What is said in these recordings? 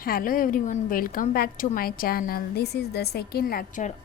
Hello everyone, welcome back to my channel. This is the second lecture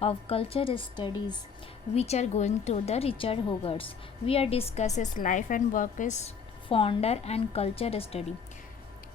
of culture studies which are going to the Richard Hogarth. We are discusses life and work as founder and culture study.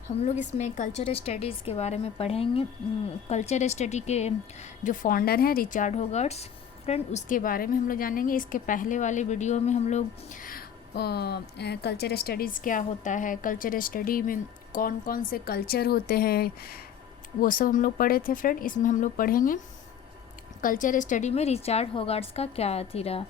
हम लोग इसमें culture studies के बारे में पढ़ेंगे। Culture study के जो founder हैं रिचर्ड होगर्ट्स फ्रेंड, उसके बारे में हम लोग जानेंगे। इसके पहले वाले वीडियो में हम लोग कल्चर स्टडीज़ क्या होता है, कल्चर स्टडी में कौन कौन से कल्चर होते हैं, वो सब हम लोग पढ़े थे फ्रेंड। इसमें हम लोग पढ़ेंगे कल्चर स्टडी में रिचर्ड होगार्ट्स का क्या थी रहा।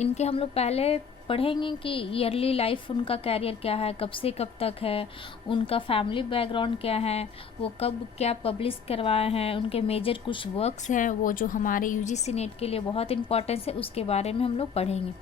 इनके हम लोग पहले पढ़ेंगे कि ईयरली लाइफ, उनका कैरियर क्या है, कब से कब तक है, उनका फैमिली बैकग्राउंड क्या है, वो कब क्या पब्लिश करवाए हैं, उनके मेजर कुछ वर्क्स हैं वो जो हमारे यूजीसी नेट के लिए बहुत इंपॉर्टेंस है, उसके बारे में हम लोग पढ़ेंगे।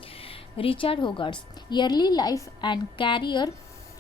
Richard Hoggart's early life and career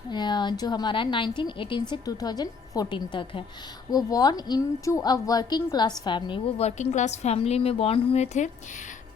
जो हमारा 1918 से 2014 तक है। वो born into a working class family, वो वर्किंग क्लास फैमिली में बॉर्न हुए थे।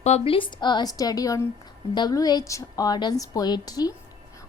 Published a study on W.H. Auden's poetry.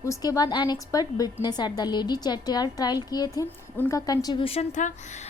उसके बाद an expert witness at the lady Chatterley trial किए थे। उनका कंट्रीब्यूशन था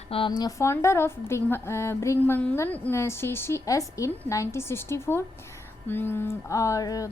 फाउंडर ऑफ ब्रिंगमंगन CCS इन 1964 और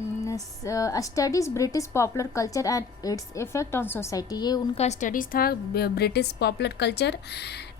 studies British popular culture and its effect on society. ये उनका स्टडीज़ था ब्रिटिश पॉपुलर कल्चर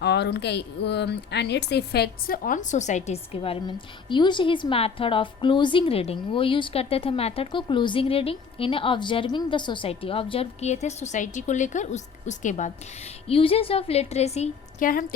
और उनका and it's effects on societies के बारे में। Use his method of closing reading, वो यूज़ करते थे मैथड को closing reading in observing the society, observe किए थे सोसाइटी को लेकर। उसके बाद यूजेस ऑफ लिटरेसी क्या है,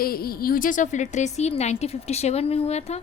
यूजेस ऑफ लिटरेसी 1957 में हुआ था।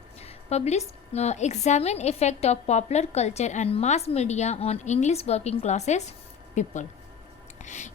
Publish examine effect of popular culture and mass media on English working classes people.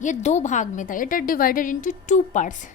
ये दो भाग में था। It are divided into two parts.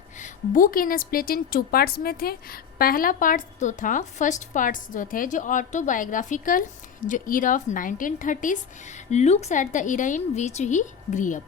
Book in split into parts में थे। पहला पार्ट तो था, फर्स्ट पार्ट्स जो थे जो ऑटोबायोग्राफिकल, जो era of 1930s looks at the era in which he grew up.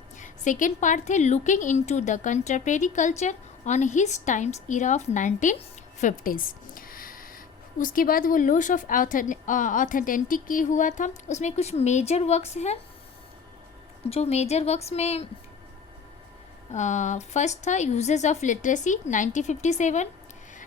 Second part थे looking into the contemporary culture on his times era of 1950s। उसके बाद वो लॉस ऑफ ऑथेंटिसिटी हुआ था। उसमें कुछ मेजर वर्क्स हैं। जो मेजर वर्क्स में फर्स्ट था uses of literacy 1957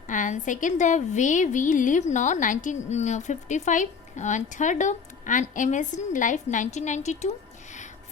and second the way we live now 1955 and third an amazing life 1992,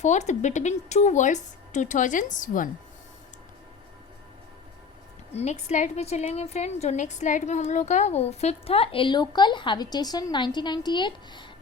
fourth between two worlds 2001। Next slide में चलेंगे फ्रेंड। जो नेक्स्ट स्लाइड में हम लोग का वो फिफ्थ था ए local habitation 1998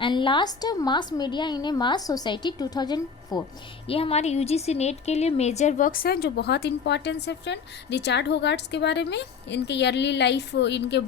and last mass media in A mass society 2004। ये हमारे यूजीसी नेट के लिए मेजर वर्क्स हैं जो बहुत इंपॉर्टेंस है फ्रेंड। रिचर्ड होगार्ट्स के बारे में, इनके ईयरली लाइफ, इनके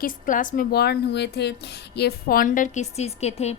किस क्लास में बॉर्न हुए थे, ये फाउंडर किस चीज़ के थे,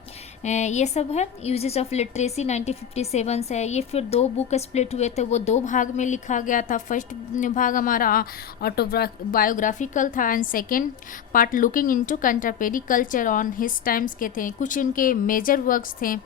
ये सब है। यूजेस ऑफ लिटरेसी 1957 से है। ये फिर दो बुक स्प्लिट हुए थे, वो दो भाग में लिखा गया था। फर्स्ट भाग हमारा ऑटोबायोग्राफिकल था and second part looking into contemporary culture on his times के थे। कुछ इनके मेजर वर्क्स थे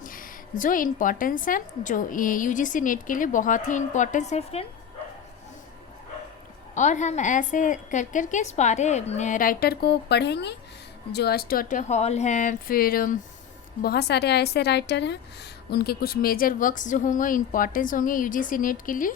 जो इम्पोर्टेंस है, जो यूजीसी नेट के लिए बहुत ही इम्पोर्टेंस है फ्रेंड। और हम ऐसे कर कर के सारे राइटर को पढ़ेंगे जो एरिस्टोटल हॉल हैं, फिर बहुत सारे ऐसे राइटर हैं, उनके कुछ मेजर वर्क्स जो होंगे इम्पॉर्टेंस होंगे यूजीसी नेट के लिए।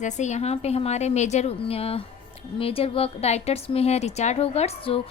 जैसे यहाँ पे हमारे मेजर वर्क राइटर्स में है रिचर्ड होगार्ट्स, जो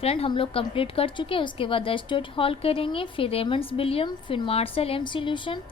फ्रेंड हम लोग कंप्लीट कर चुके हैं। उसके बाद एरिस्टोटल हॉल करेंगे, फिर रेमंड्स विलियम, फिर मार्शल एम सॉल्यूशन,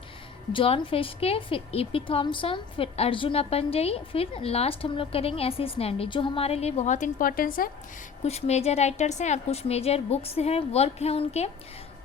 जॉन फिश्के, फिर ईपी थॉमसन, फिर अर्जुन अपंजई, फिर लास्ट हम लोग करेंगे एसिस नैंडी, जो हमारे लिए बहुत इंपॉर्टेंस है। कुछ मेजर राइटर्स हैं और कुछ मेजर बुक्स हैं, वर्क हैं उनके,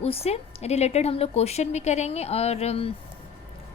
उससे रिलेटेड हम लोग क्वेश्चन भी करेंगे। और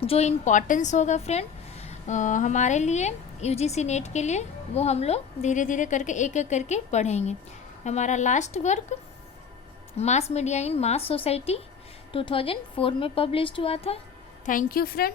जो इम्पोर्टेंस होगा फ्रेंड हमारे लिए यूजीसी नेट के लिए, वो हम लोग धीरे धीरे करके एक एक करके पढ़ेंगे। हमारा लास्ट वर्क मास मीडिया इन मास सोसाइटी 2004 में पब्लिश्ड हुआ था। Thank you friend.